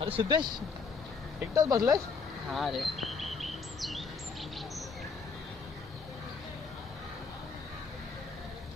अरे सिद्धेश, एकटाच बसलायस? हा रे.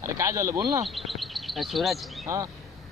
अरे काय झालं, बोल ना. सूरज, हा,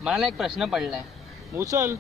मला ना एक प्रश्न पडलाय. उचल.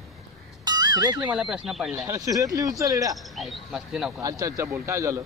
सिरियसली मला प्रश्न पडलाय. अरे सिरियसली उचल येड्या. ऐक, मस्ती नको. अच्छा अच्छा, बोल काय झालं.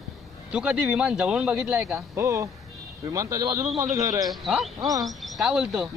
तू कधी विमान जवळून बघितलंय का? हो, विमानताच्या बाजूलाच माझं घर आहे. हा, हा, काय बोलतो?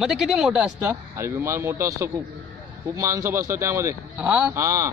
मग ते किती मोठं असतं? अरे विमान मोठं असतं, खूप खूप माणसं बसतात त्यामध्ये. हा, हा,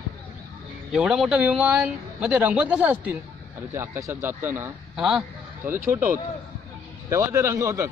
एवढं मोठं विमान मध्ये रंगवत कसं असतील? अरे ते आकाशात जातं ना, हा, तेव्हा ते छोटं होतं, तेव्हा ते रंग होतात.